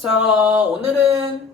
자, 오늘은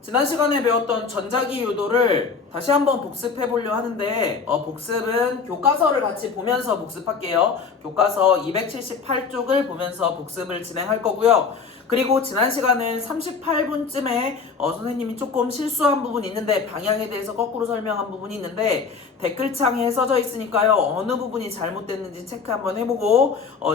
지난 시간에 배웠던 전자기 유도를 다시 한번 복습해 보려 하는데 복습은 교과서를 같이 보면서 복습할게요. 교과서 278쪽을 보면서 복습을 진행할 거고요. 그리고 지난 시간은 38분쯤에 선생님이 조금 실수한 부분이 있는데 방향에 대해서 거꾸로 설명한 부분이 있는데 댓글창에 써져 있으니까요. 어느 부분이 잘못됐는지 체크 한번 해보고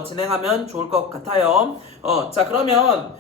진행하면 좋을 것 같아요. 자, 그러면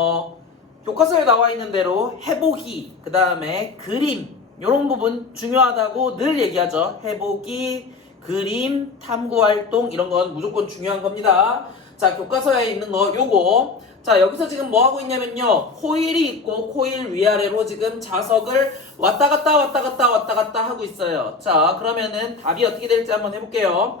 교과서에 나와 있는 대로 해보기, 그 다음에 그림, 이런 부분 중요하다고 늘 얘기하죠. 해보기, 그림, 탐구활동 이런 건 무조건 중요한 겁니다. 자, 교과서에 있는 거 요거. 자, 여기서 지금 뭐 하고 있냐면요. 코일이 있고 코일 위아래로 지금 자석을 왔다 갔다 하고 있어요. 자, 그러면은 답이 어떻게 될지 한번 해볼게요.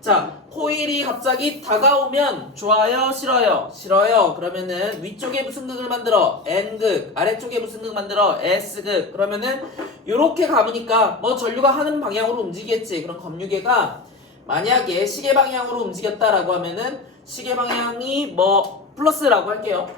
자, 코일이 갑자기 다가오면 좋아요, 싫어요? 싫어요. 그러면은 위쪽에 무슨 극을 만들어? N극. 아래쪽에 무슨 극 만들어? S극. 그러면은 요렇게 가보니까 뭐 전류가 하는 방향으로 움직이겠지. 그럼 검유계가 만약에 시계 방향으로 움직였다라고 하면은 시계 방향이 뭐 플러스라고 할게요.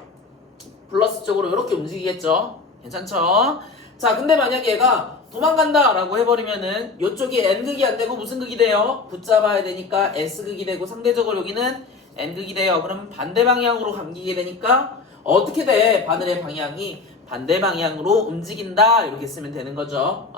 플러스 쪽으로 이렇게 움직이겠죠. 괜찮죠? 자, 근데 만약에 얘가 도망간다 라고 해버리면은 요쪽이 N극이 안 되고 무슨 극이 돼요? 붙잡아야 되니까 S극이 되고 상대적으로 여기는 N극이 돼요. 그럼 반대 방향으로 감기게 되니까 어떻게 돼? 바늘의 방향이 반대 방향으로 움직인다 이렇게 쓰면 되는 거죠.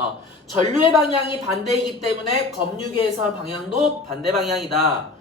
전류의 방향이 반대이기 때문에 검유계에서 방향도 반대 방향이다.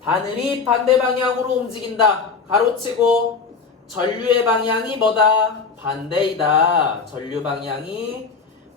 바늘이 반대 방향으로 움직인다. 가로치고 전류의 방향이 뭐다? 반대이다. 전류 방향이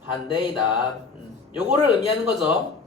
반대이다. 요거를 의미하는 거죠.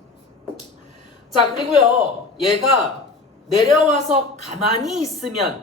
자, 그리고요. 얘가 내려와서 가만히 있으면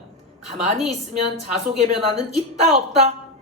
자속의 변화는 있다 없다?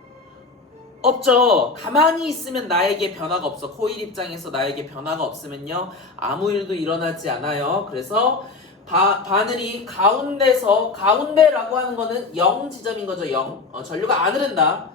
없죠. 가만히 있으면 나에게 변화가 없어. 코일 입장에서 나에게 변화가 없으면요. 아무 일도 일어나지 않아요. 그래서 바늘이 가운데라고 하는 거는 0 지점인 거죠. 0. 전류가 안 흐른다.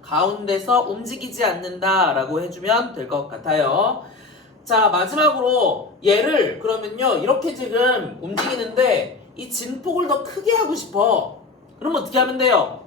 가운데서 움직이지 않는다 라고 해주면 될 것 같아요. 자, 마지막으로 얘를 그러면요 이렇게 지금 움직이는데 이 진폭을 더 크게 하고 싶어. 그러면 어떻게 하면 돼요?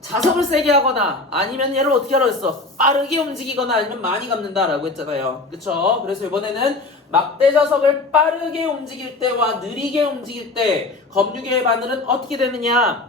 자석을 세게 하거나 아니면 얘를 어떻게 하라고 했어? 빠르게 움직이거나 아니면 많이 감는다 라고 했잖아요. 그쵸? 그래서 이번에는 막대 자석을 빠르게 움직일 때와 느리게 움직일 때 검유계의 바늘은 어떻게 되느냐?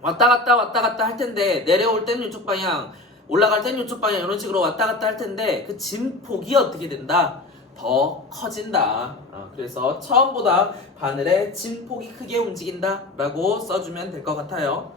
왔다 갔다 할 텐데 내려올 때는 이쪽 방향, 올라갈 때는 이쪽 방향 이런 식으로 왔다 갔다 할 텐데 그 진폭이 어떻게 된다? 더 커진다. 그래서 처음보다 바늘의 진폭이 크게 움직인다 라고 써주면 될 것 같아요.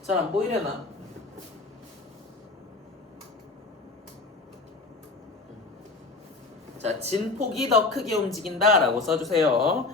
잘 안 보이려나? 자, 진폭이 더 크게 움직인다 라고 써주세요.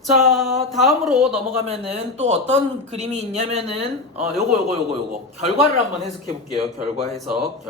자, 다음으로 넘어가면은 또 어떤 그림이 있냐면은 요거 결과를 한번 해석해 볼게요. 결과 해석.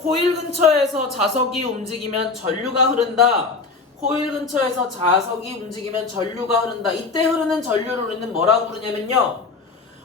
코일 근처에서 자석이 움직이면 전류가 흐른다. 코일 근처에서 자석이 움직이면 전류가 흐른다. 이때 흐르는 전류를 우리는 뭐라고 부르냐면요.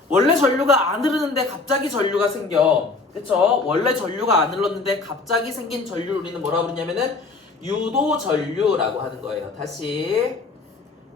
원래 전류가 안 흐르는데 갑자기 전류가 생겨. 그쵸? 원래 전류가 안 흘렀는데 갑자기 생긴 전류를 우리는 뭐라고 부르냐면은 유도 전류라고 하는 거예요. 다시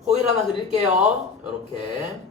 코일 하나 그릴게요. 요렇게.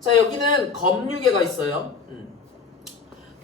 자, 여기는 검유계가 있어요.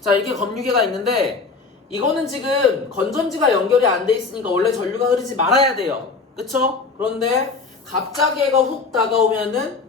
자, 이렇게 검유계가 있는데 이거는 지금 건전지가 연결이 안 돼 있으니까 원래 전류가 흐르지 말아야 돼요. 그쵸? 그런데 갑자기 얘가 훅 다가오면은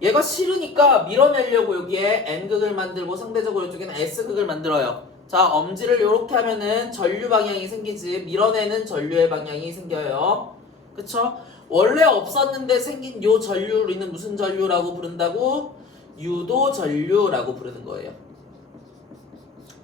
얘가 싫으니까 밀어내려고 여기에 N극을 만들고 상대적으로 이쪽에는 S극을 만들어요. 자, 엄지를 이렇게 하면은 전류 방향이 생기지. 밀어내는 전류의 방향이 생겨요. 그쵸? 원래 없었는데 생긴 요 전류를 우리는 무슨 전류라고 부른다고? 유도 전류라고 부르는 거예요.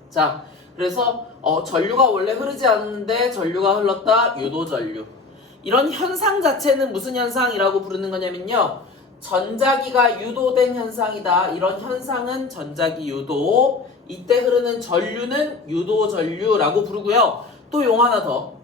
자, 그래서 전류가 원래 흐르지 않았는데 전류가 흘렀다. 유도 전류. 이런 현상 자체는 무슨 현상이라고 부르는 거냐면요. 전자기가 유도된 현상이다. 이런 현상은 전자기 유도. 이때 흐르는 전류는 유도 전류라고 부르고요. 또 용 하나 더.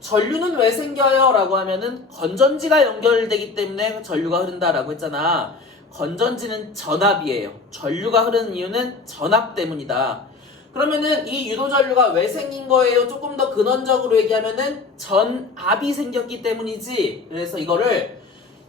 전류는 왜 생겨요? 라고 하면은 건전지가 연결되기 때문에 전류가 흐른다라고 했잖아. 건전지는 전압이에요. 전류가 흐르는 이유는 전압 때문이다. 그러면은 이 유도전류가 왜 생긴 거예요? 조금 더 근원적으로 얘기하면은 전압이 생겼기 때문이지. 그래서 이거를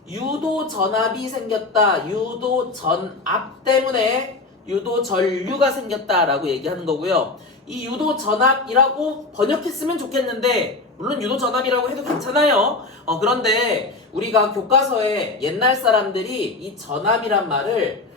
유도 전압이 생겼다. 유도 전압 때문에 유도 전류가 생겼다라고 얘기하는 거고요. 이 유도 전압이라고 번역했으면 좋겠는데 물론 유도 전압이라고 해도 괜찮아요. 그런데 우리가 교과서에 옛날 사람들이 이 전압이란 말을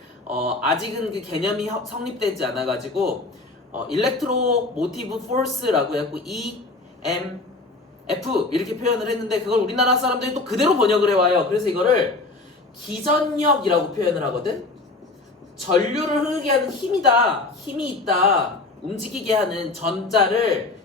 아직은 그 개념이 성립되지 않아가지고 일렉트로 모티브 포스라고 해갖고 EMF 이렇게 표현을 했는데 그걸 우리나라 사람들이 또 그대로 번역을 해와요. 그래서 이거를 기전력이라고 표현을 하거든. 전류를 흐르게 하는 힘이 있다. 움직이게 하는 전자를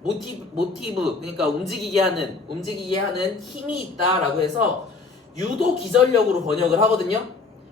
모티브 그러니까 움직이게 하는 힘이 있다라고 해서 유도 기전력으로 번역을 하거든요.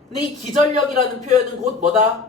근데 이 기전력이라는 표현은 곧 뭐다?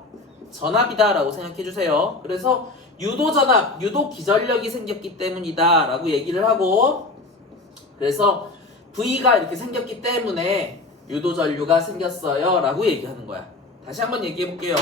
전압이다라고 생각해 주세요. 그래서 유도 전압, 유도 기전력이 생겼기 때문이다라고 얘기를 하고 그래서 V가 이렇게 생겼기 때문에 유도 전류가 생겼어요라고 얘기하는 거야. 다시 한번 얘기해 볼게요.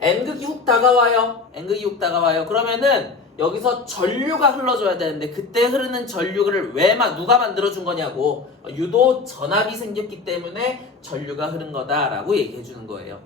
N극이 훅 다가와요. 그러면은 여기서 전류가 흘러줘야 되는데 그때 흐르는 전류를 누가 만들어준 거냐고 유도 전압이 생겼기 때문에 전류가 흐른 거다라고 얘기해 주는 거예요.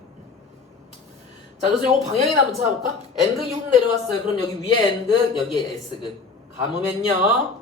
자, 그래서 요 방향이나 한번 찾아볼까? N극이 훅 내려왔어요. 그럼 여기 위에 N극, 여기에 S극. 감으면요.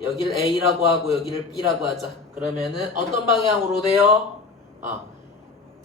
여기를 A라고 하고 여기를 B라고 하자. 그러면은 어떤 방향으로 돼요?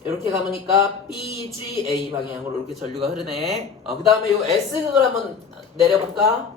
이렇게 감으니까 BGA 방향으로 이렇게 전류가 흐르네. 그 다음에 요 S극을 한번 내려볼까?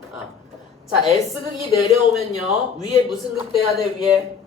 자, S극이 내려오면요. 위에 무슨 극 돼야 돼, 위에?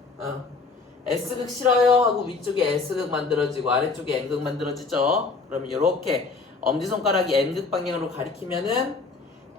S극 싫어요? 하고 위쪽에 S극 만들어지고 아래쪽에 N극 만들어지죠. 그러면 이렇게 엄지손가락이 N극 방향으로 가리키면은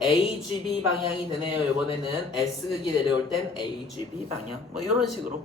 AGB 방향이 되네요. 이번에는 S극이 내려올 땐 AGB 방향. 뭐 이런 식으로.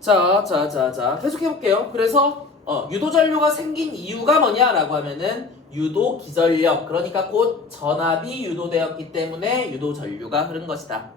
자, 계속해볼게요. 그래서 유도전류가 생긴 이유가 뭐냐라고 하면은 유도 기전력, 그러니까 곧 전압이 유도되었기 때문에 유도전류가 흐른 것이다.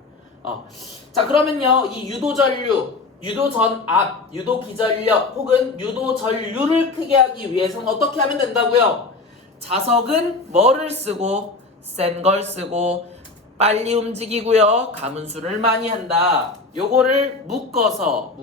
자, 그러면요, 이 유도전류, 유도전압, 유도기전력 혹은 유도전류를 크게 하기 위해서는 어떻게 하면 된다고요? 자석은 뭐를 쓰고 센 걸 쓰고 빨리 움직이고요. 가문수를 많이 한다. 요거를 묶어서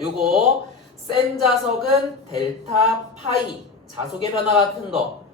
요거 센 자석은 델타 파이 자속의 변화가 큰 거.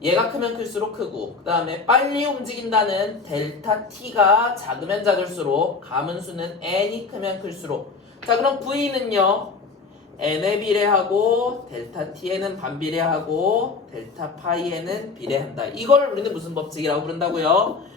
얘가 크면 클수록 크고 그 다음에 빨리 움직인다는 델타 t가 작으면 작을수록 가문수는 n이 크면 클수록. 자, 그럼 v는요. n에 비례하고 델타 t에는 반비례하고 델타 파이에는 비례한다. 이걸 우리는 무슨 법칙이라고 부른다고요?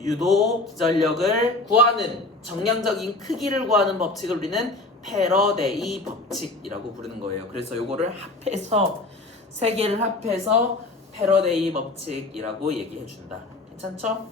유도 기전력을 구하는 정량적인 크기를 구하는 법칙을 우리는 패러데이 법칙이라고 부르는 거예요. 그래서 요거를 합해서 세 개를 합해서 패러데이 법칙이라고 얘기해 준다. 괜찮죠?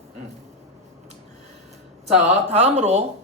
자, 다음으로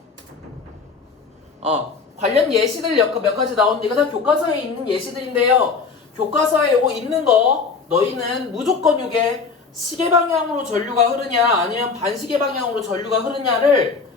관련 예시들 몇 가지 나오는데 이거 다 교과서에 있는 예시들인데요. 교과서에 요거 있는 거 너희는 무조건 요게 시계 방향으로 전류가 흐르냐 아니면 반시계 방향으로 전류가 흐르냐를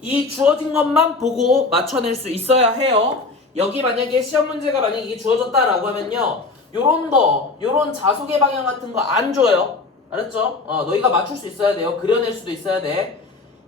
이 주어진 것만 보고 맞춰낼 수 있어야 해요. 여기 만약에 시험 문제가 만약에 이게 주어졌다라고 하면요, 요런 자속의 방향 같은 거 안 줘요. 알았죠? 너희가 맞출 수 있어야 돼요. 그려낼 수도 있어야 돼.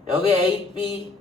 여기 A, B,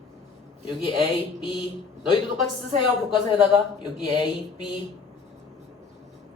여기 A, B. 너희도 똑같이 쓰세요. 교과서에다가 여기 A, B,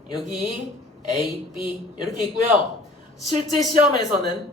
여기 A, B 이렇게 있고요. 실제 시험에서는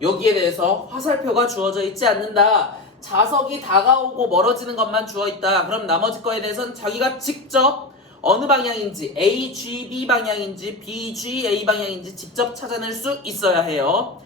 여기에 대해서 화살표가 주어져 있지 않는다. 자석이 다가오고 멀어지는 것만 주어 있다. 그럼 나머지 거에 대해서는 자기가 직접 어느 방향인지 AGB 방향인지 BGA 방향인지 직접 찾아낼 수 있어야 해요.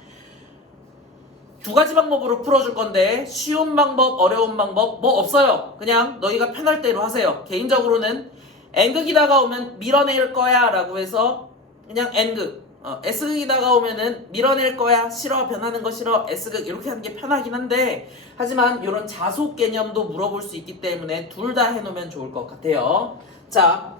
두 가지 방법으로 풀어줄 건데 쉬운 방법, 어려운 방법 뭐 없어요. 그냥 너희가 편할 대로 하세요. 개인적으로는 N극이 다가오면 밀어낼 거야 라고 해서 그냥 N극, S극이 다가오면은 밀어낼 거야, 싫어, 변하는 거 싫어, S극 이렇게 하는 게 편하긴 한데 하지만 이런 자속 개념도 물어볼 수 있기 때문에 둘 다 해놓으면 좋을 것 같아요. 자,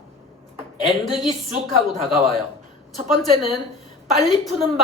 N극이 쑥 하고 다가와요. 첫 번째는 빨리 푸는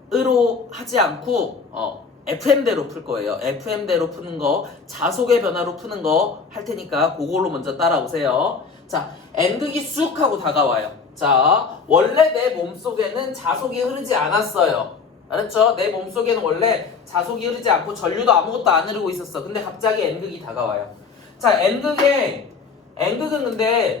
방법으로 하지 않고 FM대로 풀 거예요. FM대로 푸는 거, 자속의 변화로 푸는 거 할 테니까 그걸로 먼저 따라오세요. 자, N극이 쑥 하고 다가와요. 자, 원래 내 몸속에는 자속이 흐르지 않았어요. 알았죠? 내 몸속에는 원래 자속이 흐르지 않고 전류도 아무것도 안 흐르고 있었어. 근데 갑자기 N극이 다가와요. 자, N극은 근데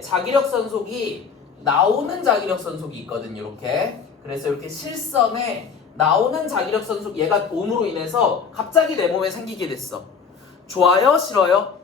자기력 선속이 나오는 자기력 선속이 있거든요. 이렇게. 그래서 이렇게 실선에 나오는 자기력 선속 얘가 옴으로 인해서 갑자기 내 몸에 생기게 됐어. 좋아요? 싫어요?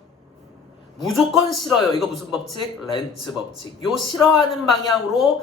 무조건 싫어요. 이거 무슨 법칙? 렌츠 법칙. 요 싫어하는 방향으로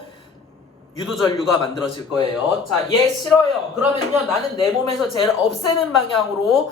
유도전류가 만들어질 거예요. 자, 얘 싫어요. 그러면요, 나는 내 몸에서 쟤를 없애는 방향으로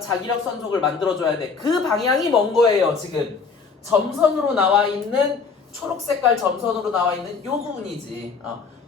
자기력 선속을 만들어줘야 돼. 그 방향이 뭔 거예요, 지금? 점선으로 나와 있는, 초록 색깔 점선으로 나와 있는 요 부분이지.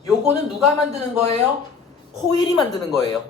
요거는 누가 만드는 거예요? 코일이 만드는 거예요.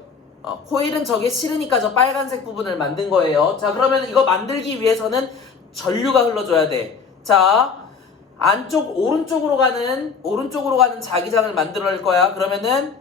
코일은 저게 싫으니까 저 빨간색 부분을 만든 거예요. 자, 그러면 이거 만들기 위해서는 전류가 흘러줘야 돼. 자, 오른쪽으로 가는 자기장을 만들어낼 거야. 그러면은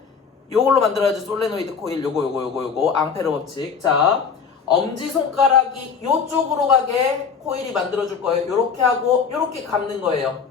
요걸로 만들어야지. 솔레노이드 코일 요거 앙페르 법칙. 자, 엄지손가락이 요쪽으로 가게 코일이 만들어줄 거예요. 요렇게 하고 요렇게 감는 거예요.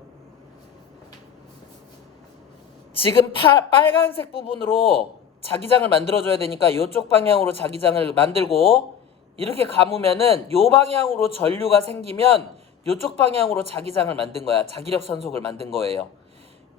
지금 빨간색 부분으로 자기장을 만들어줘야 되니까 요쪽 방향으로 자기장을 만들고 이렇게 감으면은 요 방향으로 전류가 생기면 요쪽 방향으로 자기장을 만든 거야. 자기력 선속을 만든 거예요.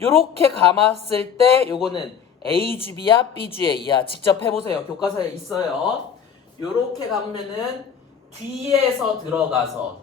요렇게 감았을 때 요거는 AGB야 BGA야. 직접 해보세요. 교과서에 있어요. 요렇게 감으면은 뒤에서 들어가서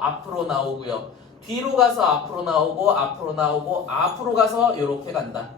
앞으로 나오고요. 뒤로 가서 앞으로 나오고 앞으로 가서 요렇게 간다.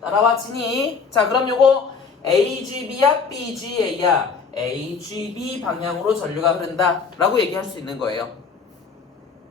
따라와 지니? 자, 그럼 요거 AGB야 BGA야. AGB 방향으로 전류가 흐른다 라고 얘기할 수 있는 거예요.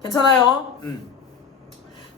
괜찮아요?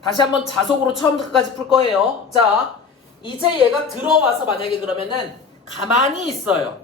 다시 한번 자속으로 처음부터까지 풀 거예요. 자, 이제 얘가 들어와서 만약에 그러면은 가만히 있어요.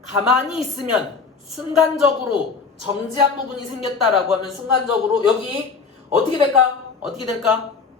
가만히 있으면 순간적으로 정지한 부분이 생겼다라고 하면 순간적으로 여기 어떻게 될까?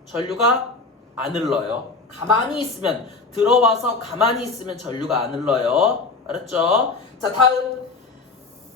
전류가 안 흘러요. 가만히 있으면, 들어와서 가만히 있으면 전류가 안 흘러요. 알았죠? 자, 다음.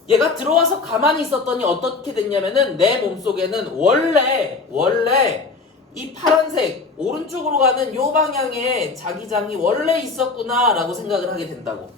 얘가 들어와서 가만히 있었더니 어떻게 됐냐면은 내 몸속에는 원래 이 파란색 오른쪽으로 가는 요 방향에 자기장이 원래 있었구나 라고 생각을 하게 된다고.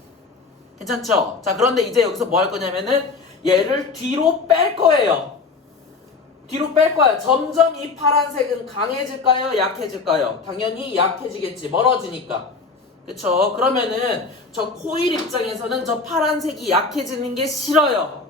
괜찮죠? 자, 그런데 이제 여기서 뭐 할 거냐면은 얘를 뒤로 뺄 거예요. 뒤로 뺄 거야. 점점 이 파란색은 강해질까요? 약해질까요? 당연히 약해지겠지. 멀어지니까. 그쵸? 그러면은 저 코일 입장에서는 저 파란색이 약해지는 게 싫어요.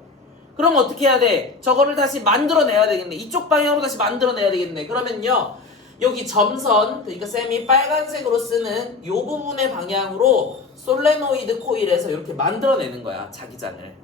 그럼 어떻게 해야 돼? 저거를 다시 만들어내야 되겠네. 이쪽 방향으로 다시 만들어내야 되겠네. 그러면요, 여기 점선, 그러니까 쌤이 빨간색으로 쓰는 요 부분의 방향으로 솔레노이드 코일에서 이렇게 만들어내는 거야, 자기장을.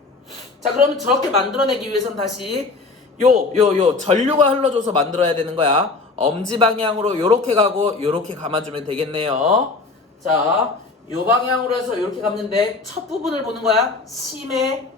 자, 그러면 저렇게 만들어내기 위해선 다시 요 전류가 흘러줘서 만들어야 되는 거야. 엄지 방향으로 요렇게 가고 요렇게 감아주면 되겠네요. 자, 요 방향으로 해서 요렇게 감는데 첫 부분을 보는 거야. 심의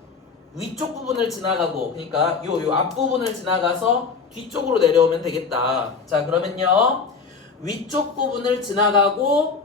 위쪽 부분을 지나가고, 그러니까 요 앞부분을 지나가서 뒤쪽으로 내려오면 되겠다. 자, 그러면요, 위쪽 부분을 지나가고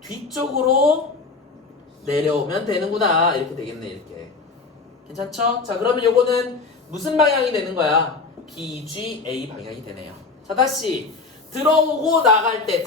뒤쪽으로 내려오면 되는구나. 이렇게 되겠네. 이렇게. 괜찮죠? 자, 그러면 요거는 무슨 방향이 되는 거야? BGA 방향이 되네요. 자, 다시 들어오고 나갈 때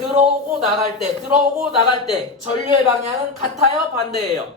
전류의 방향은 같아요? 반대예요?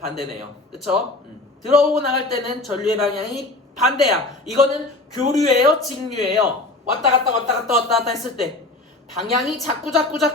반대네요. 그쵸? 들어오고 나갈 때는 전류의 방향이 반대야. 이거는 교류예요? 직류예요? 왔다 갔다 했을 때 방향이 자꾸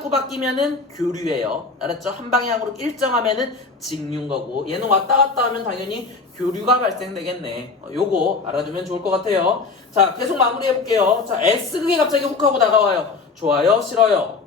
바뀌면은 교류예요. 알았죠? 한 방향으로 일정하면은 직류인 거고, 얘는 왔다 갔다 하면 당연히 교류가 발생되겠네. 요거 알아두면 좋을 것 같아요. 자, 계속 마무리해 볼게요. 자, S극이 갑자기 훅 하고 다가와요. 좋아요? 싫어요?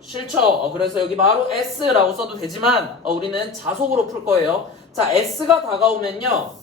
싫죠? 그래서 여기 바로 S라고 써도 되지만 우리는 자속으로 풀 거예요. 자, S가 다가오면요,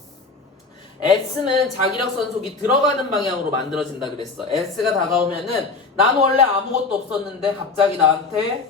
S는 자기력 선속이 들어가는 방향으로 만들어진다 그랬어. S가 다가오면은 난 원래 아무것도 없었는데 갑자기 나한테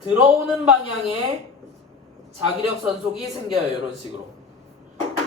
들어오는 방향에 자기력 선속이 생겨요. 이런 식으로.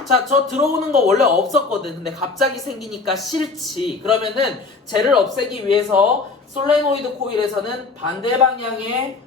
자, 저 들어오는 거 원래 없었거든. 근데 갑자기 생기니까 싫지. 그러면은 쟤를 없애기 위해서 솔레노이드 코일에서는 반대 방향의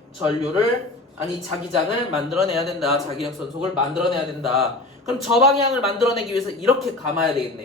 자기장을 만들어내야 된다. 자기력 선속을 만들어내야 된다. 그럼 저 방향을 만들어내기 위해서 이렇게 감아야 되겠네.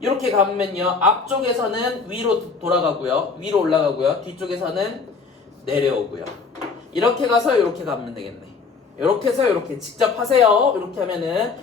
이렇게 감으면요, 앞쪽에서는 위로 돌아가고요, 위로 올라가고요, 뒤쪽에서는 내려오고요. 이렇게 가서 이렇게 가면 되겠네. 이렇게 해서 이렇게 직접 하세요. 이렇게 하면은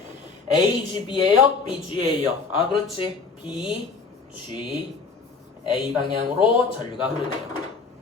AGB예요? BG예요? 아 그렇지. B, G, A 방향으로 전류가 흐르네요.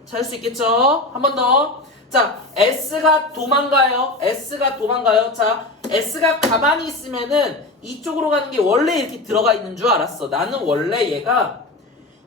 찾을 수 있겠죠? 한 번 더. 자, S가 도망가요. S가 도망가요. 자, S가 가만히 있으면은 이쪽으로 가는 게 원래 이렇게 들어가 있는 줄 알았어. 나는 원래 얘가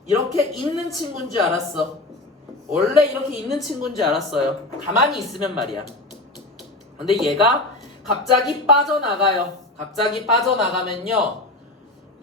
이렇게 있는 친구인 줄 알았어. 원래 이렇게 있는 친구인 줄 알았어요. 가만히 있으면 말이야. 근데 얘가 갑자기 빠져나가요. 갑자기 빠져나가면요.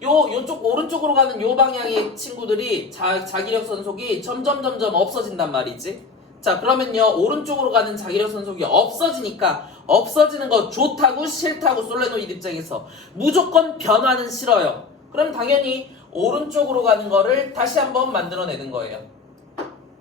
요쪽 오른쪽으로 가는 요 방향의 친구들이 자기력 선속이 점점 없어진단 말이지. 자, 그러면요. 오른쪽으로 가는 자기력 선속이 없어지니까 없어지는 거 좋다고 싫다고 솔레노이드 입장에서 무조건 변화는 싫어요. 그럼 당연히 오른쪽으로 가는 거를 다시 한번 만들어내는 거예요.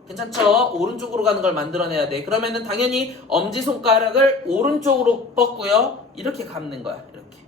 괜찮죠? 오른쪽으로 가는 걸 만들어내야 돼. 그러면은 당연히 엄지손가락을 오른쪽으로 뻗고요. 이렇게 감는 거야. 이렇게.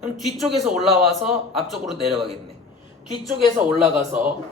그럼 뒤쪽에서 올라와서 앞쪽으로 내려가겠네. 뒤쪽에서 올라가서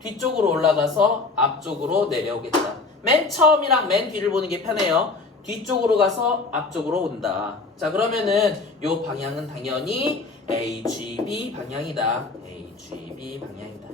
뒤쪽으로 올라가서 앞쪽으로 내려오겠다. 맨 처음이랑 맨 뒤를 보는 게 편해요. 뒤쪽으로 가서 앞쪽으로 온다. 자, 그러면은 요 방향은 당연히 AGB 방향이다. AGB 방향이다.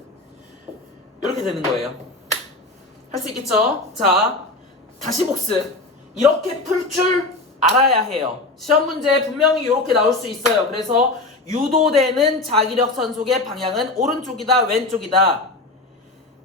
이렇게 되는 거예요. 할 수 있겠죠? 자, 다시 복습. 이렇게 풀 줄 알아야 해요. 시험 문제 분명히 이렇게 나올 수 있어요. 그래서 유도되는 자기력 선속의 방향은 오른쪽이다, 왼쪽이다.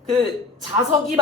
그 자석이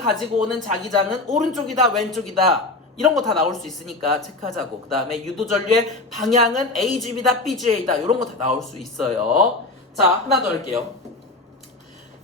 가지고 오는 자기장은 오른쪽이다, 왼쪽이다. 이런 거 다 나올 수 있으니까 체크하자고. 그 다음에 유도전류의 방향은 AGB다, BGA다. 이런 거 다 나올 수 있어요. 자, 하나 더 할게요.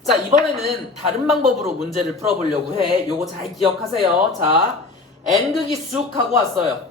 자, 이번에는 다른 방법으로 문제를 풀어보려고 해. 요거 잘 기억하세요. 자, N극이 쑥 하고 왔어요.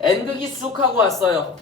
N극이 쑥 하고 왔어요.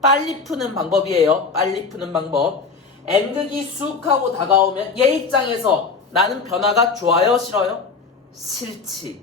빨리 푸는 방법이에요. 빨리 푸는 방법. N극이 쑥 하고 다가오면 얘 입장에서 나는 변화가 좋아요? 싫어요? 싫지.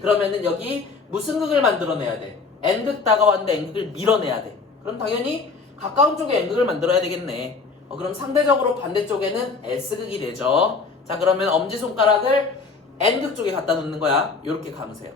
그러면은 여기 무슨 극을 만들어내야 돼? N극 다가왔는데 N극을 밀어내야 돼. 그럼 당연히 가까운 쪽에 N극을 만들어야 되겠네. 그럼 상대적으로 반대쪽에는 S극이 되죠. 자, 그러면 엄지손가락을 N극 쪽에 갖다 놓는 거야. 요렇게 감으세요.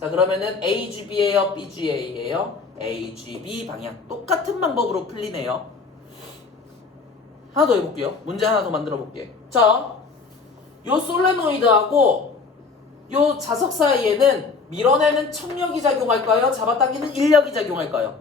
자, 그러면은 AGB예요? BGA예요? AGB 방향. 똑같은 방법으로 풀리네요. 하나 더 해볼게요. 문제 하나 더 만들어 볼게. 자, 요 솔레노이드하고 요 자석 사이에는 밀어내는 척력이 작용할까요? 잡아당기는 인력이 작용할까요?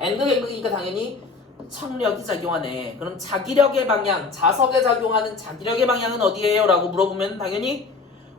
N극이니까 당연히 척력이 작용하네. 그럼 자기력의 방향, 자석에 작용하는 자기력의 방향은 어디예요? 라고 물어보면 당연히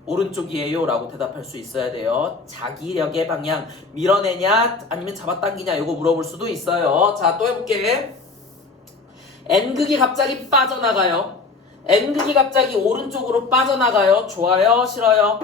오른쪽이에요 라고 대답할 수 있어야 돼요. 자기력의 방향, 밀어내냐 아니면 잡아당기냐 이거 물어볼 수도 있어요. 자, 또 해볼게. N극이 갑자기 빠져나가요. N극이 갑자기 오른쪽으로 빠져나가요. 좋아요? 싫어요?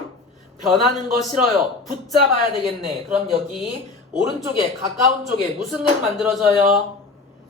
변하는 거 싫어요. 붙잡아야 되겠네. 그럼 여기 오른쪽에 가까운 쪽에 무슨 극 만들어져요?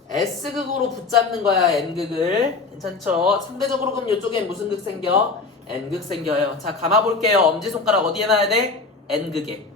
S극으로 붙잡는 거야. N극을. 괜찮죠? 상대적으로 그럼 이쪽에 무슨 극 생겨? N극 생겨요. 자, 감아볼게요. 엄지손가락 어디에 놔야 돼? N극에.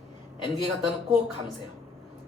N극에 갖다 놓고 감으세요.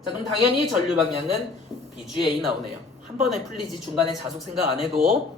자, 그럼 당연히 전류 방향은 BGA 나오네요. 한 번에 풀리지 중간에 자속 생각 안 해도.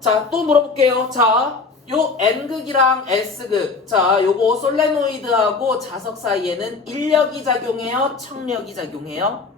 자, 또 물어볼게요. 자, 요 N극이랑 S극. 자, 요거 솔레노이드하고 자석 사이에는 인력이 작용해요? 척력이 작용해요?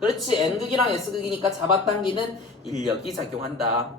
그렇지. N극이랑 S극이니까 잡아당기는 인력이 작용한다.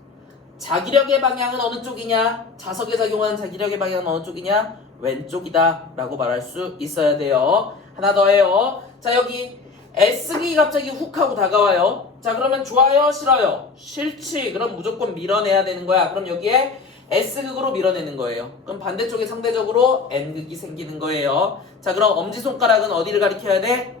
자기력의 방향은 어느 쪽이냐? 자석에 작용하는 자기력의 방향은 어느 쪽이냐? 왼쪽이다 라고 말할 수 있어야 돼요. 하나 더 해요. 자, 여기 S극이 갑자기 훅 하고 다가와요. 자, 그러면 좋아요? 싫어요? 싫지. 그럼 무조건 밀어내야 되는 거야. 그럼 여기에 S극으로 밀어내는 거예요. 그럼 반대쪽에 상대적으로 N극이 생기는 거예요. 자, 그럼 엄지손가락은 어디를 가리켜야 돼?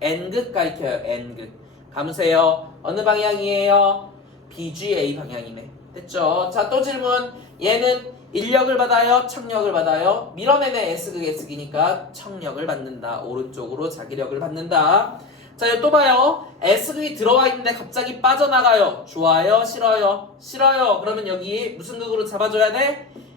N극 가리켜요. N극. 감으세요. 어느 방향이에요? BGA 방향이네. 됐죠? 자, 또 질문. 얘는 인력을 받아요? 척력을 받아요? 밀어내는 S극, S극이니까 척력을 받는다. 오른쪽으로 자기력을 받는다. 자, 또 봐요. S극이 들어와 있는데 갑자기 빠져나가요. 좋아요? 싫어요? 싫어요. 그러면 여기 무슨 극으로 잡아줘야 돼?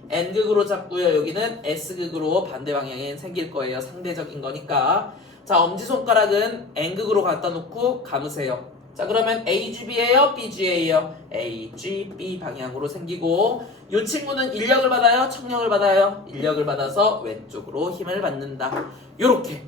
N극으로 잡고요. 여기는 S극으로 반대 방향에 생길 거예요. 상대적인 거니까. 자, 엄지손가락은 N극으로 갖다 놓고 감으세요. 자 그러면 AGB예요? BGA예요? AGB 방향으로 생기고 이 친구는 인력을 받아요? 청력을 받아요? 인력을 받아서 왼쪽으로 힘을 받는다. 요렇게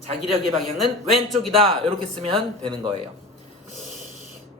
자기력의 방향은 왼쪽이다. 요렇게 쓰면 되는 거예요.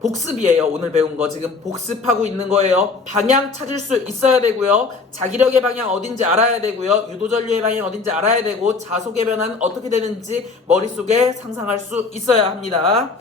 복습이에요. 오늘 배운 거 지금 복습하고 있는 거예요. 방향 찾을 수 있어야 되고요. 자기력의 방향 어딘지 알아야 되고요. 유도전류의 방향 어딘지 알아야 되고 자속의 변화는 어떻게 되는지 머릿속에 상상할 수 있어야 합니다.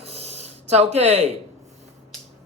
자 오케이.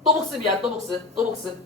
또 복습이야. 또 복습.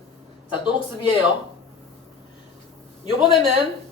자 또 복습이에요. 요번에는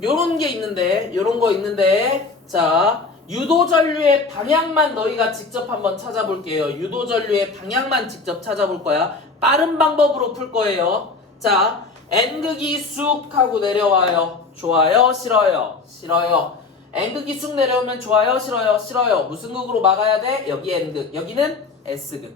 요런 게 있는데 요런 거 있는데 자 유도전류의 방향만 너희가 직접 한번 찾아볼게요. 유도전류의 방향만 직접 찾아볼 거야. 빠른 방법으로 풀 거예요. 자, N극이 쑥 하고 내려와요. 좋아요? 싫어요? 싫어요. N극이 쑥 내려오면 좋아요? 싫어요? 싫어요. 무슨 극으로 막아야 돼? 여기 N극. 여기는 S극.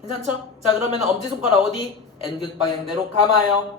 괜찮죠? 자, 그러면 엄지손가락 어디? N극 방향대로 감아요.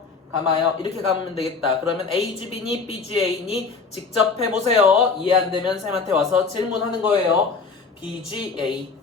이렇게 가면 되겠다. 그러면 AGB니 BGA니 직접 해보세요. 이해 안 되면 쌤한테 와서 질문하는 거예요. BGA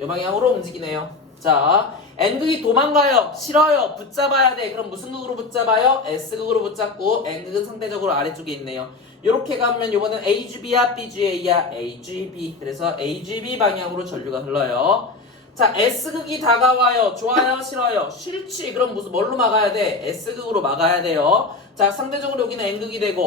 이 방향으로 움직이네요. 자 N극이 도망가요. 싫어요. 붙잡아야 돼. 그럼 무슨 극으로 붙잡아요? S극으로 붙잡고 N극은 상대적으로 아래쪽에 있네요. 이렇게 가면 이번엔 AGB야 BGA야 AGB. 그래서 AGB 방향으로 전류가 흘러요. 자, S극이 다가와요. 좋아요? 싫어요? 싫지. 그럼 뭘로 막아야 돼? S극으로 막아야 돼요. 자, 상대적으로 여기는 N극이 되고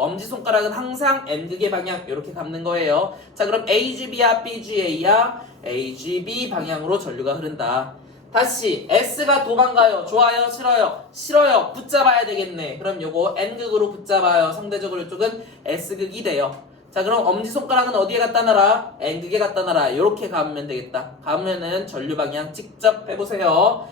엄지손가락은 항상 N극의 방향 이렇게 감는 거예요. 자, 그럼 AGB야 BGA야 AGB 방향으로 전류가 흐른다. 다시 S가 도망가요. 좋아요? 싫어요? 싫어요. 붙잡아야 되겠네. 그럼 요거 N극으로 붙잡아요. 상대적으로 이쪽은 S극이 돼요. 자 그럼 엄지손가락은 어디에 갖다 놔라? N극에 갖다 놔라. 이렇게 가면 되겠다. 가면은 전류 방향 직접 해보세요.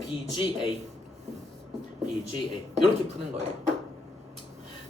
BGA 이렇게 푸는 거예요.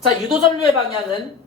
자 유도전류의 방향은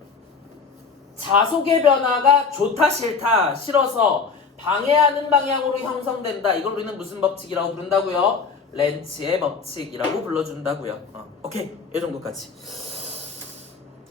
자속의 변화가 좋다 싫다 싫어서 방해하는 방향으로 형성된다. 이걸 우리는 무슨 법칙이라고 부른다고요? 렌츠의 법칙이라고 불러준다고요. 오케이 이 정도까지.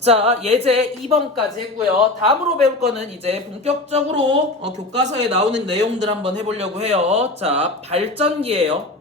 자, 예제 2번까지 했고요. 다음으로 배울 거는 이제 본격적으로 교과서에 나오는 내용들 한번 해보려고 해요. 자, 발전기예요.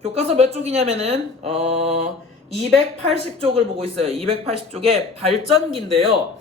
교과서 몇 쪽이냐면은 280쪽을 보고 있어요. 280쪽에 발전기인데요.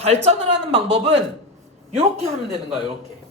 발전을 하는 방법은 이렇게 하면 되는 거예요. 이렇게.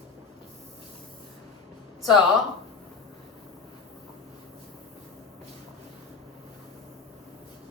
자,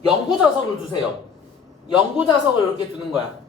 연구자석을 두세요. 연구자석을 이렇게 두는 거야.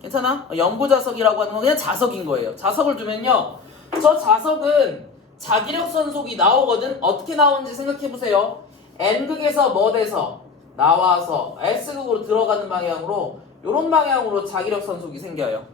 괜찮아? 연구자석이라고 하는 건 그냥 자석인 거예요. 자석을 두면요. 저 자석은 자기력 선속이 나오거든. 어떻게 나오는지 생각해보세요. N극에서 뭐 돼서 나와서 S극으로 들어가는 방향으로 요런 방향으로 자기력 선속이 생겨요.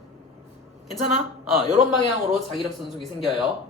괜찮아? 요런 방향으로 자기력 선속이 생겨요.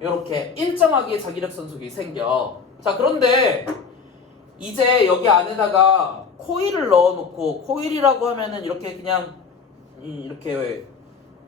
요렇게 일정하게 자기력 선속이 생겨. 자 그런데 이제 여기 안에다가 코일을 넣어놓고 코일이라고 하면은 이렇게 그냥 이렇게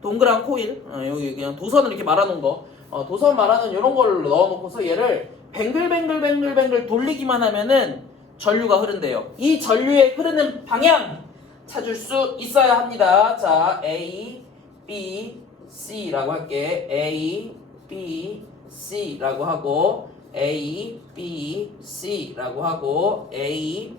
동그란 코일 여기 그냥 도선을 이렇게 말아놓은 거 도선 말아놓은 이런 걸 넣어놓고서 얘를 뱅글뱅글 돌리기만 하면은 전류가 흐른대요. 이 전류의 흐르는 방향 찾을 수 있어야 합니다. 자 A, B, C라고 할게. A, B, C라고 하고 A, B, C라고 하고 A,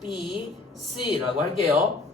B, C라고 할게요.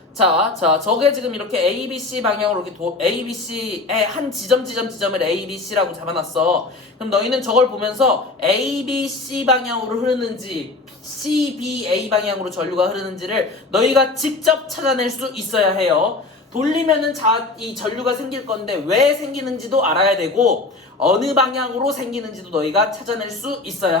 자, 저게 지금 이렇게 A, B, C 방향으로 이렇게 A, B, C의 한 지점을 A, B, C라고 잡아놨어. 그럼 너희는 저걸 보면서 A, B, C 방향으로 흐르는지 C, B, A 방향으로 전류가 흐르는지를 너희가 직접 찾아낼 수 있어야 해요. 돌리면은 이 전류가 생길 건데 왜 생기는지도 알아야 되고 어느 방향으로 생기는지도 너희가 찾아낼 수 있어야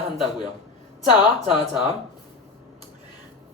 한다고요. 자.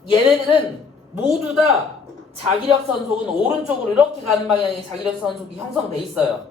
얘네들은 모두 다 자기력 선속은 오른쪽으로 이렇게 가는 방향의 자기력 선속이 형성돼 있어요.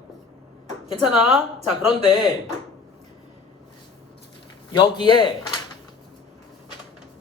괜찮아? 자, 그런데 여기에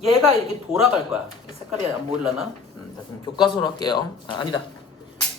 얘가 이렇게 돌아갈 거야. 색깔이 안 보이려나? 자, 그럼 교과서로 할게요. 아니다.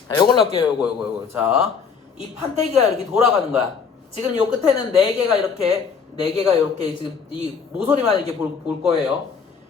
자, 요걸로 할게요. 요거. 자, 이 판때기가 이렇게 돌아가는 거야. 지금 요 끝에는 4개가 이렇게 지금 이 모서리만 이렇게 볼 거예요.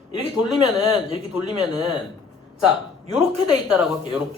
이렇게 돌리면은 자, 요렇게 돼 있다라고 할게요.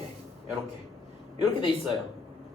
요렇게 돼 있어요.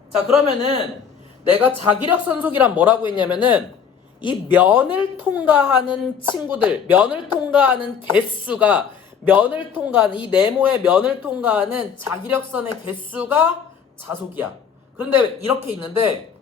자, 그러면은 내가 자기력 선속이란 뭐라고 했냐면은 이 면을 통과하는 친구들, 면을 통과하는 개수가 면을 통과하는 이 네모의 면을 통과하는 자기력선의 개수가 자속이야. 그런데 이렇게 있는데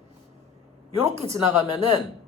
이렇게 지나가면은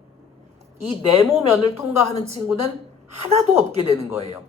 이 네모면을 통과하는 친구는 하나도 없게 되는 거예요.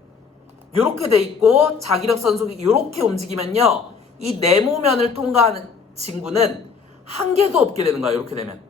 이렇게 돼 있고 자기력선 속이 이렇게 움직이면요, 이 네모면을 통과하는 친구는 한 개도 없게 되는 거야. 이렇게 되면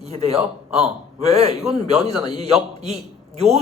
이해돼요? 왜? 이건 면이잖아. 요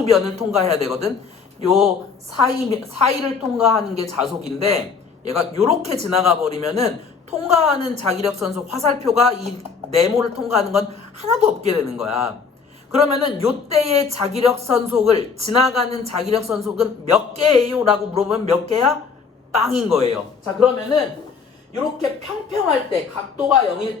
면을 통과해야 되거든. 요 사이를 통과하는 게 자속인데 얘가 이렇게 지나가 버리면은 통과하는 자기력선 속 화살표가 이 네모를 통과하는 건 하나도 없게 되는 거야. 그러면은 요때의 자기력선 속을 지나가는 자기력선 속은 몇 개예요? 라고 물어보면 몇 개야? 빵인 거예요. 자, 그러면은 이렇게 평평할 때, 각도가 0일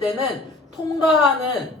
때는 통과하는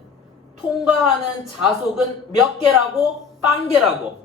자속은 몇 개라고? 빵개라고.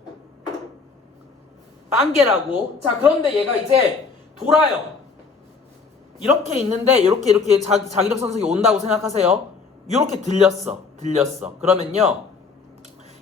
빵개라고. 자, 그런데 얘가 이제 돌아요. 이렇게 있는데 이렇게 자기력선 속이 온다고 생각하세요. 이렇게 들렸어. 그러면요,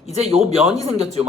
이제 요 면이 생겼지.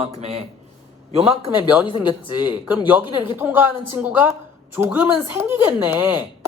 요만큼의 면이 생겼지. 그럼 여기를 이렇게 통과하는 친구가 조금은 생기겠네.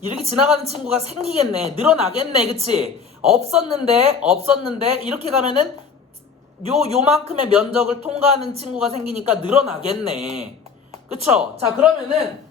이렇게 지나가는 친구가 생기겠네. 늘어나겠네. 그치? 없었는데 이렇게 가면은 요만큼의 면적을 통과하는 친구가 생기니까 늘어나겠네. 그쵸? 자, 그러면은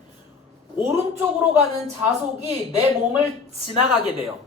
오른쪽으로 가는 자속이 내 몸을 지나가게 돼요.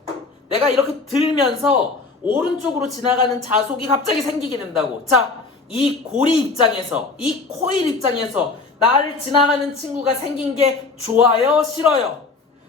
내가 이렇게 들면서 오른쪽으로 지나가는 자속이 갑자기 생기게 된다고. 자, 이 고리 입장에서, 이 코일 입장에서 나를 지나가는 친구가 생긴 게 좋아요? 싫어요?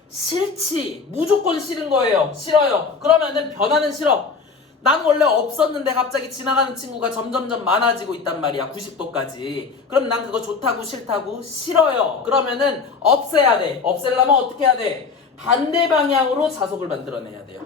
싫지. 무조건 싫은 거예요. 싫어요. 그러면은 변화는 싫어. 난 원래 없었는데 갑자기 지나가는 친구가 점점점 많아지고 있단 말이야. 90도까지. 그럼 난 그거 좋다고 싫다고? 싫어요. 그러면은 없애야 돼. 없애려면 어떻게 해야 돼? 반대 방향으로 자속을 만들어내야 돼요.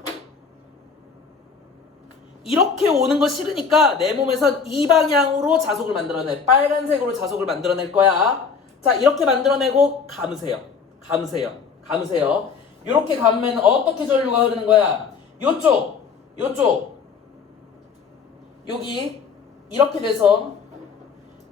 이렇게 오는 거 싫으니까 내 몸에선 이 방향으로 자속을 만들어내. 빨간색으로 자속을 만들어낼 거야. 자, 이렇게 만들어내고 감으세요. 이렇게 감으면 어떻게 전류가 흐르는 거야? 요쪽 여기 이렇게 돼서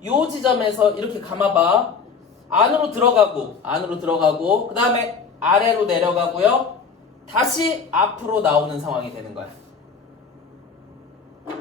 요 지점에서 이렇게 감아봐. 안으로 들어가고 그 다음에 아래로 내려가고요. 다시 앞으로 나오는 상황이 되는 거야.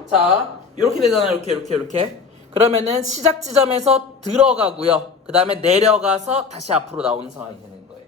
자, 이렇게 되잖아요. 이렇게. 그러면은 시작 지점에서 들어가고요. 그 다음에 내려가서 다시 앞으로 나오는 상황이 되는 거예요.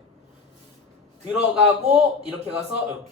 들어가고 이렇게 가서 이렇게.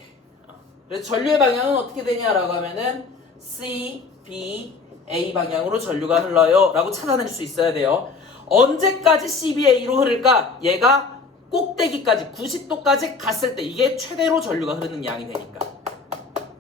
그래서 전류의 방향은 어떻게 되냐라고 하면은 C, B, A 방향으로 전류가 흘러요 라고 찾아낼 수 있어야 돼요. 언제까지 CBA로 흐를까? 얘가 꼭대기까지 90도까지 갔을 때 이게 최대로 전류가 흐르는 양이 되니까.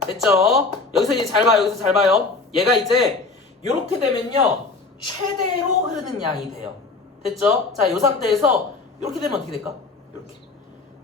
됐죠? 여기서 이제 잘 봐요. 얘가 이제 이렇게 되면요, 최대로 흐르는 양이 돼요. 됐죠? 자, 이 상태에서 이렇게 되면 어떻게 될까? 이렇게.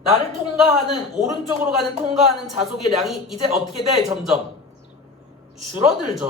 나를 통과하는, 오른쪽으로 가는 통과하는 자속의 양이 이제 어떻게 돼? 점점 줄어들지.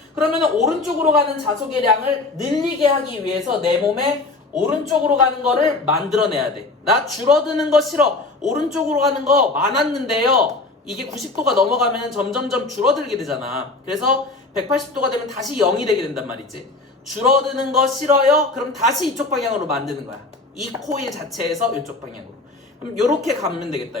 그러면 오른쪽으로 가는 자속의 양을 늘리게 하기 위해서 내 몸에 오른쪽으로 가는 거를 만들어내야 돼. 나 줄어드는 거 싫어. 오른쪽으로 가는 거 많았는데요, 이게 90도가 넘어가면 점점점 줄어들게 되잖아. 그래서 180도가 되면 다시 0이 되게 된단 말이지. 줄어드는 거 싫어요? 그럼 다시 이쪽 방향으로 만드는 거야. 이 코일 자체에서 이쪽 방향으로. 그럼 요렇게 가면 되겠다.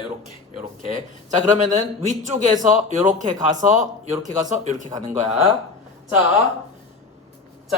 요렇게. 자, 그러면은 위쪽에서 요렇게 가서 요렇게 가는 거야. 자,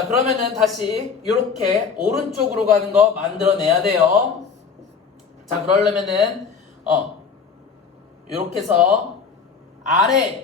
그러면은 다시 요렇게 오른쪽으로 가는 거 만들어내야 돼요. 자, 그러려면은 요렇게 해서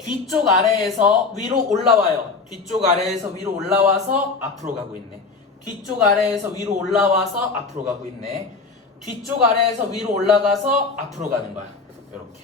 뒤쪽 아래에서 위로 올라와요. 뒤쪽 아래에서 위로 올라와서 앞으로 가고 있네. 뒤쪽 아래에서 위로 올라와서 앞으로 가고 있네. 뒤쪽 아래에서 위로 올라가서 앞으로 가는 거야. 요렇게.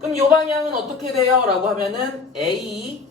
그럼 요 방향은 어떻게 돼요? 라고 하면은 A,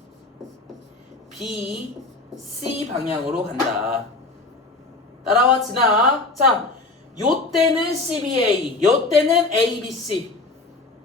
B, C 방향으로 간다. 따라와, 지나. 자, 요때는 CBA, 요때는 ABC.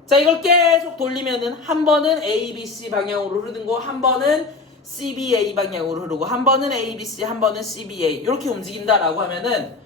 자, 이걸 계속 돌리면은 한 번은 ABC 방향으로 흐르는 거, 한 번은 CBA 방향으로 흐르고, 한 번은 ABC, 한 번은 CBA. 이렇게 움직인다라고 하면은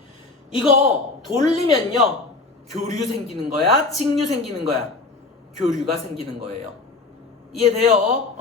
이거 돌리면요, 교류 생기는 거야? 직류 생기는 거야? 교류가 생기는 거예요. 이해돼요?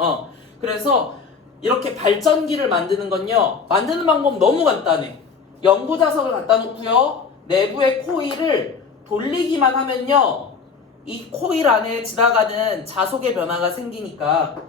그래서 이렇게 발전기를 만드는 건요, 만드는 방법 너무 간단해. 연구자석을 갖다 놓고요, 내부의 코일을 돌리기만 하면요, 이 코일 안에 지나가는 자속의 변화가 생기니까,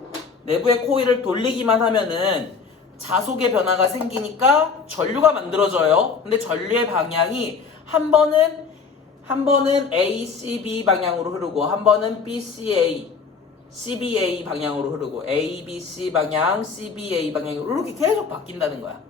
내부의 코일을 돌리기만 하면은 자속의 변화가 생기니까 전류가 만들어져요. 근데 전류의 방향이 한 번은 ACB 방향으로 흐르고, 한 번은 BCA, CBA 방향으로 흐르고, ABC 방향, CBA 방향으로 이렇게 계속 바뀐다는 거야.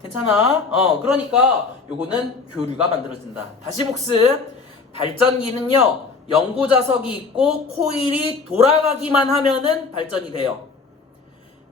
괜찮아? 그러니까 요거는 교류가 만들어진다. 다시 복습. 발전기는요, 연구자석이 있고 코일이 돌아가기만 하면은 발전이 돼요.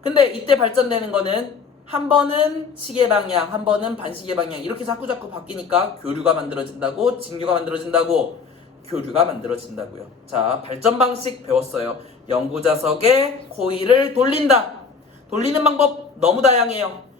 근데 이때 발전되는 거는 한 번은 시계 방향, 한 번은 반시계 방향 이렇게 자꾸 바뀌니까 교류가 만들어진다고, 직류가 만들어진다고, 교류가 만들어진다고요. 자, 발전 방식 배웠어요. 연구자석에 코일을 돌린다. 돌리는 방법 너무 다양해요.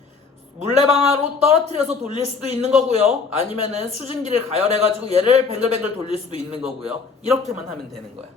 물레방아로 떨어뜨려서 돌릴 수도 있는 거고요. 아니면은 수증기를 가열해가지고 얘를 뱅글뱅글 돌릴 수도 있는 거고요. 이렇게만 하면 되는 거야.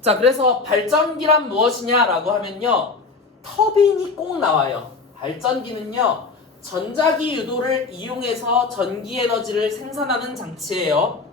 자, 그래서 발전기란 무엇이냐라고 하면요, 터빈이 꼭 나와요. 발전기는요, 전자기 유도를 이용해서 전기 에너지를 생산하는 장치예요.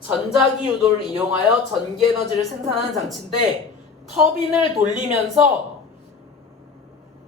전자기 유도를 이용하여 전기 에너지를 생산하는 장치인데, 터빈을 돌리면서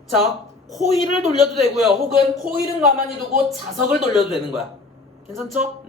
자, 코일을 돌려도 되고요, 혹은 코일은 가만히 두고 자석을 돌려도 되는 거야. 괜찮죠?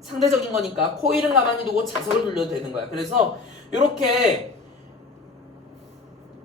상대적인 거니까 코일은 가만히 두고 자석을 돌려도 되는 거야. 그래서 이렇게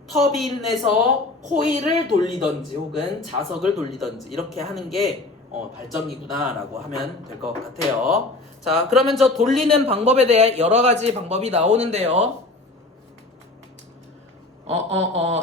터빈에서 코일을 돌리던지 혹은 자석을 돌리던지 이렇게 하는 게 발전기구나 라고 하면 될 것 같아요. 자, 그러면 저 돌리는 방법에 대해 여러 가지 방법이 나오는데요.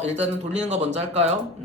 일단은 돌리는 거 먼저 할까요?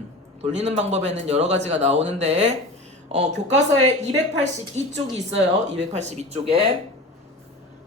돌리는 방법에는 여러 가지가 나오는데, 교과서에 282쪽이 있어요. 282쪽에.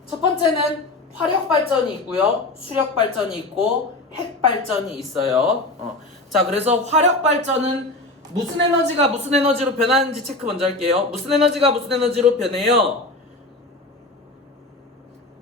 첫 번째는 화력 발전이 있고요, 수력 발전이 있고, 핵 발전이 있어요. 자, 그래서 화력 발전은 무슨 에너지가 무슨 에너지로 변하는지 체크 먼저 할게요. 무슨 에너지가 무슨 에너지로 변해요?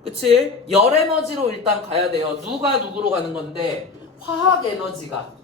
그치? 열 에너지로 일단 가야 돼요. 누가 누구로 가는 건데, 화학 에너지가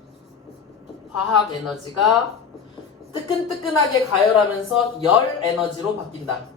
뜨끈뜨끈하게 가열하면서 열 에너지로 바뀐다.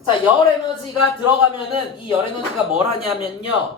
자, 열 에너지가 들어가면은 이 열 에너지가 뭘 하냐면요,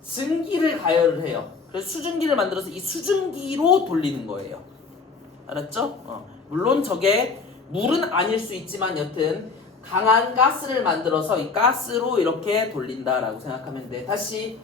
증기를 가열을 해요. 그래서 수증기를 만들어서 이 수증기로 돌리는 거예요. 알았죠? 물론 저게 물은 아닐 수 있지만 여튼 강한 가스를 만들어서 이 가스로 이렇게 돌린다라고 생각하면 돼. 다시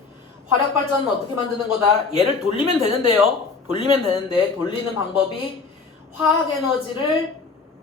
화력 발전은 어떻게 만드는 거다? 얘를 돌리면 되는데요. 돌리면 되는데 돌리는 방법이 화학 에너지를,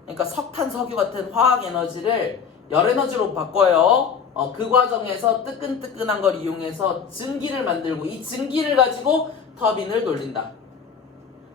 그러니까 석탄, 석유 같은 화학 에너지를 열 에너지로 바꿔요. 그 과정에서 뜨끈뜨끈한 걸 이용해서 증기를 만들고 이 증기를 가지고 터빈을 돌린다.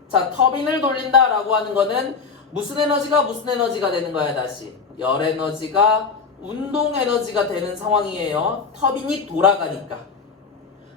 자, 터빈을 돌린다라고 하는 거는 무슨 에너지가 무슨 에너지가 되는 거야? 다시 열 에너지가 운동 에너지가 되는 상황이에요. 터빈이 돌아가니까.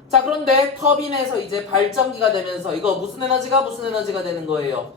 자, 그런데 터빈에서 이제 발전기가 되면서 이거 무슨 에너지가 무슨 에너지가 되는 거예요?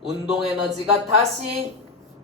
운동 에너지가 다시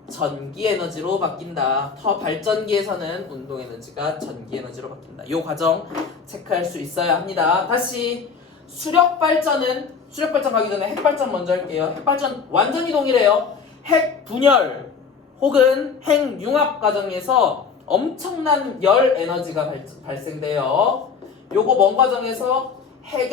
전기 에너지로 바뀐다. 발전기에서는 운동 에너지가 전기 에너지로 바뀐다. 이 과정 체크할 수 있어야 합니다. 다시 수력 발전 가기 전에 핵 발전 먼저 할게요. 핵 발전 완전히 동일해요. 핵 분열 혹은 핵 융합 과정에서 엄청난 열 에너지가 발생돼요. 요거 먼 과정에서 핵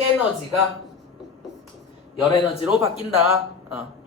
에너지가 열 에너지로 바뀐다.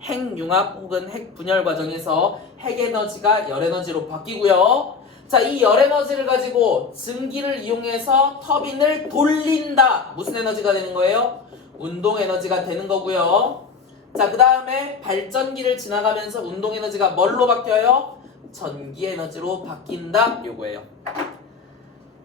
핵 융합 혹은 핵 분열 과정에서 핵 에너지가 열 에너지로 바뀌고요. 자, 이 열 에너지를 가지고 증기를 이용해서 터빈을 돌린다. 무슨 에너지가 되는 거예요? 운동 에너지가 되는 거고요. 자, 그 다음에 발전기를 지나가면서 운동 에너지가 뭘로 바뀌어요? 전기 에너지로 바뀐다. 요거예요.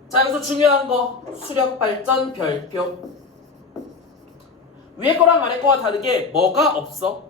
자, 여기서 중요한 거 수력 발전 별표. 위에 거랑 아래 거와 다르게 뭐가 없어?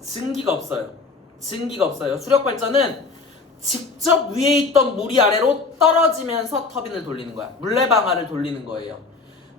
증기가 없어요. 증기가 없어요. 수력 발전은 직접 위에 있던 물이 아래로 떨어지면서 터빈을 돌리는 거야. 물레방아를 돌리는 거예요.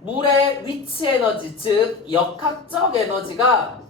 물의 위치 에너지, 즉 역학적 에너지가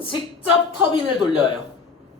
직접 터빈을 돌려요.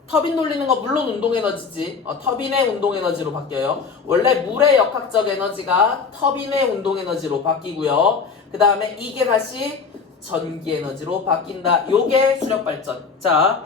터빈 돌리는 거 물론 운동 에너지지. 터빈의 운동 에너지로 바뀌어요. 원래 물의 역학적 에너지가 터빈의 운동 에너지로 바뀌고요. 그 다음에 이게 다시 전기 에너지로 바뀐다. 요게 수력 발전. 자,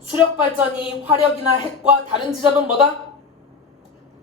수력 발전이 화력이나 핵과 다른 지점은 뭐다?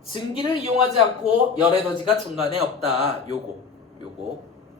증기를 이용하지 않고 열 에너지가 중간에 없다. 요거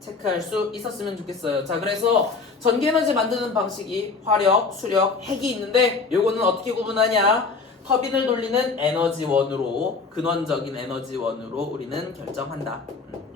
체크할 수 있었으면 좋겠어요. 자, 그래서 전기 에너지 만드는 방식이 화력, 수력, 핵이 있는데 요거는 어떻게 구분하냐? 터빈을 돌리는 에너지원으로, 근원적인 에너지원으로 우리는 결정한다.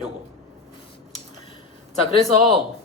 요거. 자, 그래서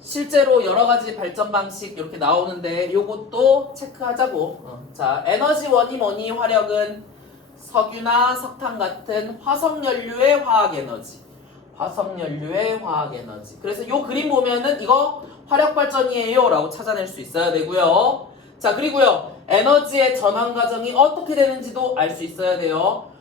실제로 여러 가지 발전 방식 이렇게 나오는데 요것도 체크하자고. 자, 에너지원이 뭐니? 화력은 석유나 석탄 같은 화석 연료의 화학 에너지. 그래서 요 그림 보면은 이거 화력 발전이에요 라고 찾아낼 수 있어야 되고요. 자, 그리고요, 에너지의 전환 과정이 어떻게 되는지도 알 수 있어야 돼요.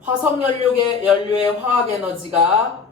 화석 연료의 화학 에너지가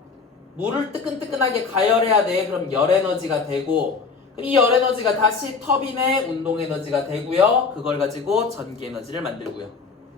물을 뜨끈뜨끈하게 가열해야 돼. 그럼 열 에너지가 되고, 이 열 에너지가 다시 터빈의 운동 에너지가 되고요. 그걸 가지고 전기 에너지를 만들고요.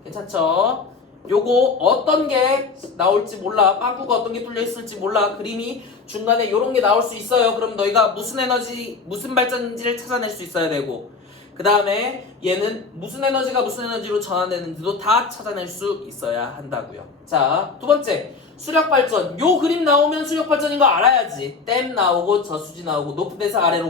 괜찮죠? 요거 어떤 게 나올지 몰라. 빵꾸가 어떤 게 뚫려 있을지 몰라. 그림이 중간에 요런 게 나올 수 있어요. 그럼 너희가 무슨 에너지, 무슨 발전인지를 찾아낼 수 있어야 되고, 그 다음에 얘는 무슨 에너지가 무슨 에너지로 전환되는지도 다 찾아낼 수 있어야 한다고요. 자, 두 번째, 수력 발전. 요 그림 나오면 수력 발전인 거 알아야지. 댐 나오고 저수지 나오고 높은 데서 아래로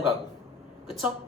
가고, 그쵸?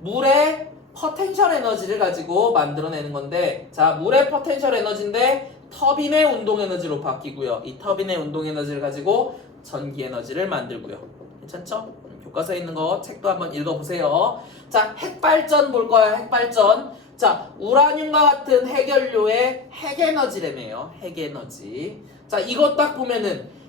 물의 포텐셜 에너지를 가지고 만들어내는 건데, 자, 물의 포텐셜 에너지인데 터빈의 운동 에너지로 바뀌고요. 이 터빈의 운동 에너지를 가지고 전기 에너지를 만들고요. 괜찮죠? 교과서에 있는 거 책도 한번 읽어보세요. 자, 핵발전 볼 거야. 핵발전. 자, 우라늄과 같은 핵연료의 핵에너지래매요. 핵에너지. 자, 이거 딱 보면은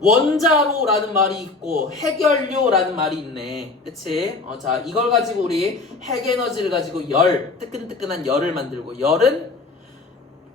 원자로라는 말이 있고 핵연료라는 말이 있네. 그치? 자, 이걸 가지고 우리 핵에너지를 가지고 뜨끈뜨끈한 열을 만들고, 열은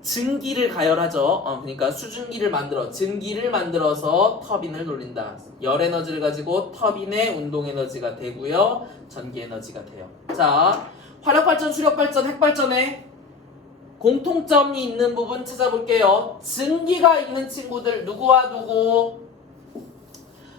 증기를 가열하죠. 그러니까 수증기를 증기를 만들어서 터빈을 돌린다. 열 에너지를 가지고 터빈의 운동 에너지가 되고요. 전기 에너지가 돼요. 자, 화력 발전, 수력 발전, 핵 발전에 공통점이 있는 부분 찾아볼게요. 증기가 있는 친구들 누구와 누구?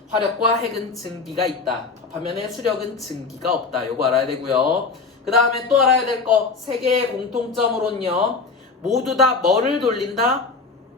화력과 핵은 증기가 있다. 반면에 수력은 증기가 없다. 요거 알아야 되고요. 그 다음에 또 알아야 될 거, 세 개의 공통점으로는요, 모두 다 뭐를 돌린다?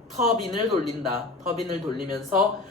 터빈을 돌린다. 터빈을 돌리면서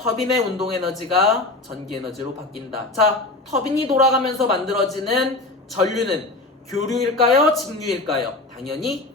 터빈의 운동 에너지가 전기 에너지로 바뀐다. 자, 터빈이 돌아가면서 만들어지는 전류는 교류일까요? 직류일까요? 당연히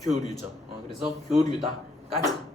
교류죠. 그래서 교류다까지.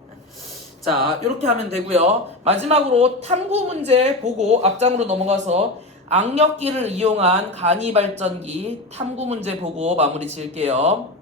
자, 이렇게 하면 되고요. 마지막으로 탐구 문제 보고 앞장으로 넘어가서 악력기를 이용한 간이 발전기 탐구 문제 보고 마무리 지을게요.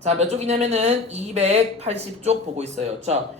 자, 몇 쪽이냐면은 280쪽 보고 있어요. 자,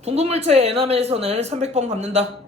둥근물체의 에나멜선을 300번 감는다.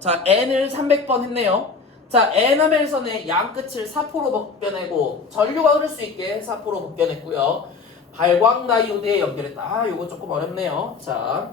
자, N을 300번 했네요. 자, 에나멜선의 양끝을 사포로 벗겨내고 전류가 흐를 수 있게 사포로 벗겨냈고요. 발광 다이오드에 연결했다. 요거 조금 어렵네요. 자,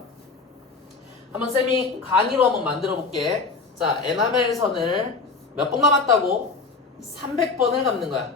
한번 쌤이 간이로 한번 만들어 볼게. 자, 에나멜선을 몇 번 감았다고? 300번을 감는 거야.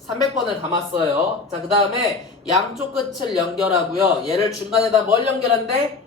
300번을 감았어요. 자, 그 다음에 양쪽 끝을 연결하고요. 얘를 중간에다 뭘 연결한대?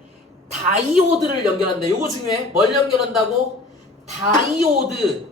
다이오드를 연결한대. 요거 중요해. 뭘 연결한다고? 다이오드.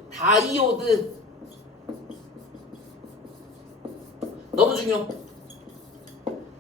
너무 중요.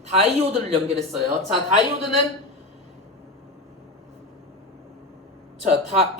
다이오드를 연결했어요. 자, 다이오드는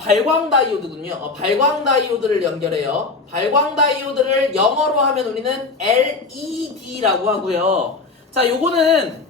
발광 다이오드군요. 발광 다이오드를 연결해요. 발광 다이오드를 영어로 하면 우리는 LED라고 하고요. 자, 요거는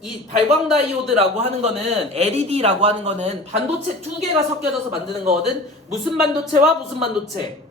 이 발광 다이오드라고 하는 거는 LED라고 하는 거는 반도체 두 개가 섞여져서 만드는 거거든. 무슨 반도체와 무슨 반도체?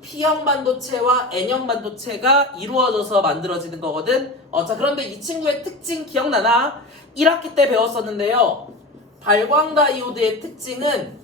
P형 반도체와 N형 반도체가 이루어져서 만들어지는 거거든. 자, 그런데 이 친구의 특징 기억나나? 1학기 때 배웠었는데요. 발광 다이오드의 특징은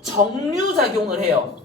정류작용을 해요.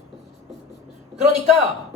그러니까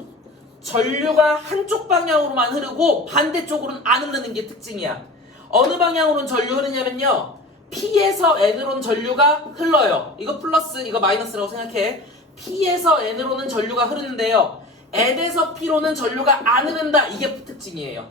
전류가 한쪽 방향으로만 흐르고 반대쪽으로는 안 흐르는 게 특징이야. 어느 방향으로는 전류 흐르냐면요, P에서 N으로는 전류가 흘러요. 이거 플러스, 이거 마이너스라고 생각해. P에서 N으로는 전류가 흐르는데요, N에서 P로는 전류가 안 흐른다. 이게 특징이에요.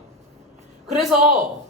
그래서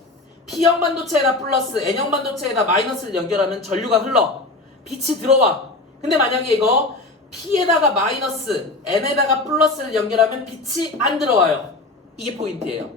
P형 반도체에다 플러스, N형 반도체에다 마이너스를 연결하면 전류가 흘러. 빛이 들어와. 근데 만약에 이거 P에다가 마이너스, N에다가 플러스를 연결하면 빛이 안 들어와요. 이게 포인트예요.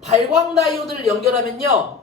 발광 다이오드를 연결하면요,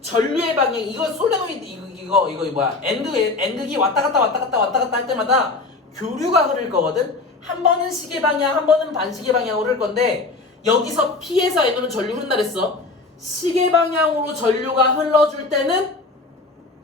전류의 방향, 이거 솔레노이드, 이거 뭐야, 엔드기 왔다 갔다 할 때마다 교류가 흐를 거거든. 한 번은 시계 방향, 한 번은 반시계 방향으로 흐를 건데, 여기서 P에서 N으로 전류 흐른다 그랬어. 시계 방향으로 전류가 흘러줄 때는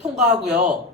통과하고요,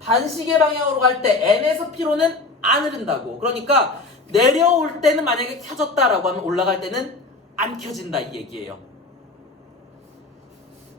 반시계 방향으로 갈 때 N에서 P로는 안 흐른다고. 그러니까 내려올 때는 만약에 켜졌다라고 하면 올라갈 때는 안 켜진다, 이 얘기예요.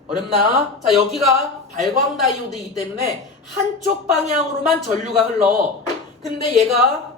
어렵나? 자, 여기가 발광 다이오드이기 때문에 한쪽 방향으로만 전류가 흘러. 근데 얘가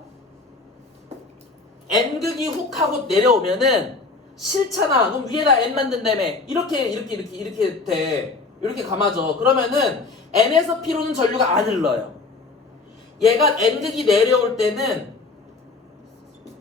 N극이 훅 하고 내려오면은 싫잖아. 그럼 위에다 N 만든다며. 이렇게 돼. 이렇게 감아져. 그러면은 N에서 P로는 전류가 안 흘러요. 얘가 N극이 내려올 때는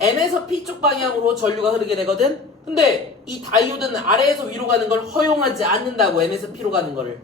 N에서 P 쪽 방향으로 전류가 흐르게 되거든. 근데 이 다이오드는 아래에서 위로 가는 걸 허용하지 않는다고. N에서 P로 가는 거를.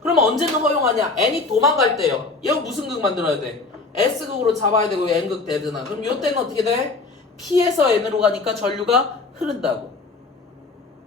그러면 언제는 허용하냐? N이 도망갈 때요. 얘가 무슨 극 만들어야 돼? S극으로 잡아야 되고 N극 되드나. 그럼 이때는 어떻게 돼? P에서 N으로 가니까 전류가 흐른다고.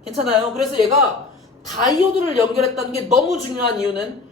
괜찮아요? 그래서 얘가 다이오드를 연결했다는 게 너무 중요한 이유는,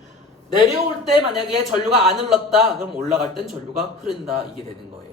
내려올 때 만약에 전류가 안 흘렀다, 그럼 올라갈 땐 전류가 흐른다. 이게 되는 거예요.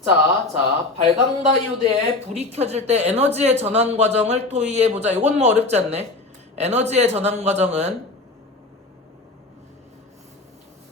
자, 발광 다이오드에 불이 켜질 때 에너지의 전환 과정을 토의해 보자. 이건 뭐 어렵지 않네. 에너지의 전환 과정은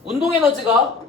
운동 에너지가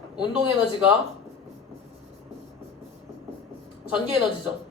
전기 에너지죠.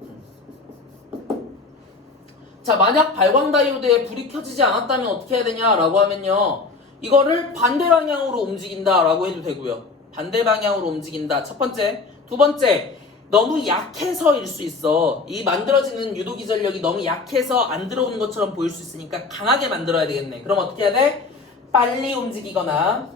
자, 만약 발광 다이오드에 불이 켜지지 않았다면 어떻게 해야 되냐라고 하면요, 이거를 반대 방향으로 움직인다라고 해도 되고요. 반대 방향으로 움직인다. 첫 번째. 두 번째, 너무 약해서일 수 있어. 이 만들어지는 유도기 전력이 너무 약해서 안 들어오는 것처럼 보일 수 있으니까 강하게 만들어야 되겠네. 그럼 어떻게 해야 돼? 빨리 움직이거나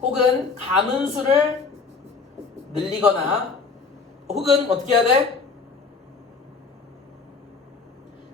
혹은 가문수를 늘리거나 혹은 어떻게 해야 돼?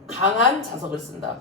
강한 자석을 쓴다.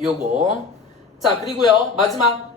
요거. 자, 그리고요, 마지막.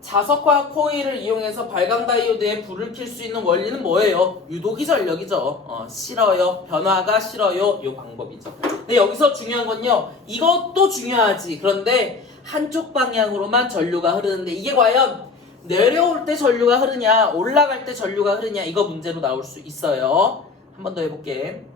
자석화 코일을 이용해서 발광 다이오드에 불을 켤 수 있는 원리는 뭐예요? 유도기 전력이죠. 싫어요. 변화가 싫어요. 요 방법이죠. 근데 여기서 중요한 건요, 이것도 중요하지. 그런데 한쪽 방향으로만 전류가 흐르는데 이게 과연 내려올 때 전류가 흐르냐, 올라갈 때 전류가 흐르냐, 이거 문제로 나올 수 있어요. 한 번 더 해볼게.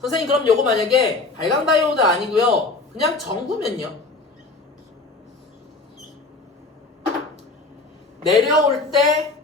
선생님, 그럼 요거 만약에 발광 다이오드 아니고요, 그냥 전구면요, 내려올 때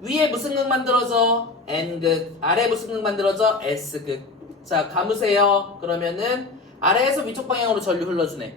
위에 무슨 극 만들어져? N극. 아래 무슨 극 만들어져? S극. 자, 감으세요. 그러면은 아래에서 위쪽 방향으로 전류 흘러주네.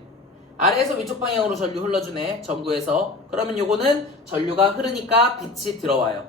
아래에서 위쪽 방향으로 전류 흘러주네. 전구에서. 그러면 요거는 전류가 흐르니까 빛이 들어와요.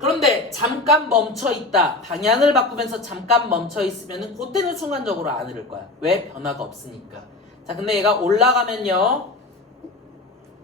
그런데 잠깐 멈춰 있다. 방향을 바꾸면서 잠깐 멈춰 있으면은 그때는 순간적으로 안 흐를 거야. 왜? 변화가 없으니까. 자, 근데 얘가 올라가면요,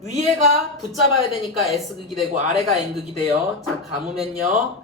위에가 붙잡아야 되니까 S극이 되고 아래가 N극이 돼요. 자, 감으면요,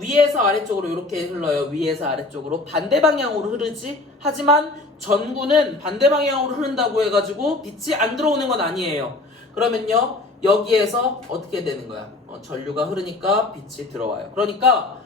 위에서 아래쪽으로 이렇게 흘러요. 위에서 아래쪽으로 반대 방향으로 흐르지. 하지만 전구는 반대 방향으로 흐른다고 해가지고 빛이 안 들어오는 건 아니에요. 그러면요, 여기에서 어떻게 되는 거야? 전류가 흐르니까 빛이 들어와요. 그러니까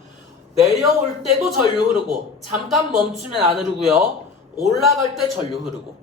내려올 때도 전류 흐르고, 잠깐 멈추면 안 흐르고요, 올라갈 때 전류 흐르고,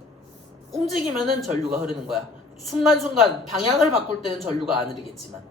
움직이면은 전류가 흐르는 거야. 순간순간 방향을 바꿀 때는 전류가 안 흐르겠지만.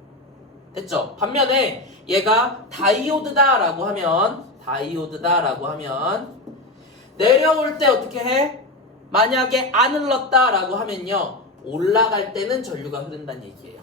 됐죠? 반면에 얘가 다이오드다라고 하면 내려올 때 어떻게 해? 만약에 안 흘렀다라고 하면요, 올라갈 때는 전류가 흐른다는 얘기예요.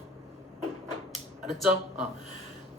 알았죠?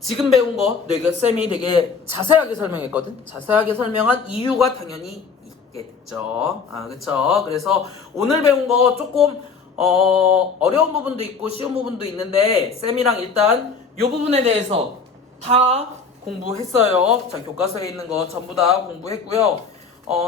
지금 배운 거 내가 쌤이 되게 자세하게 설명했거든. 자세하게 설명한 이유가 당연히 있겠죠. 그쵸? 그래서 오늘 배운 거 조금 어려운 부분도 있고 쉬운 부분도 있는데, 쌤이랑 일단 이 부분에 대해서 다 공부했어요. 자, 교과서에 있는 거 전부 다 공부했고요.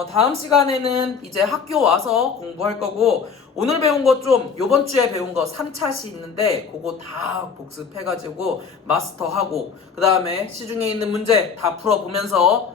다음 시간에는 이제 학교 와서 공부할 거고, 오늘 배운 거 좀 요번 주에 배운 거 3차시 있는데 그거 다 복습해가지고 마스터하고 그 다음에 시중에 있는 문제 다 풀어보면서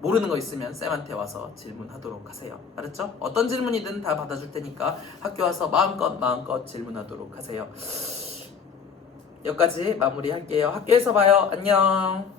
모르는 거 있으면 쌤한테 와서 질문하도록 하세요. 알았죠? 어떤 질문이든 다 받아줄 테니까 학교 와서 마음껏 질문하도록 하세요. 여기까지 마무리할게요. 학교에서 봐요. 안녕.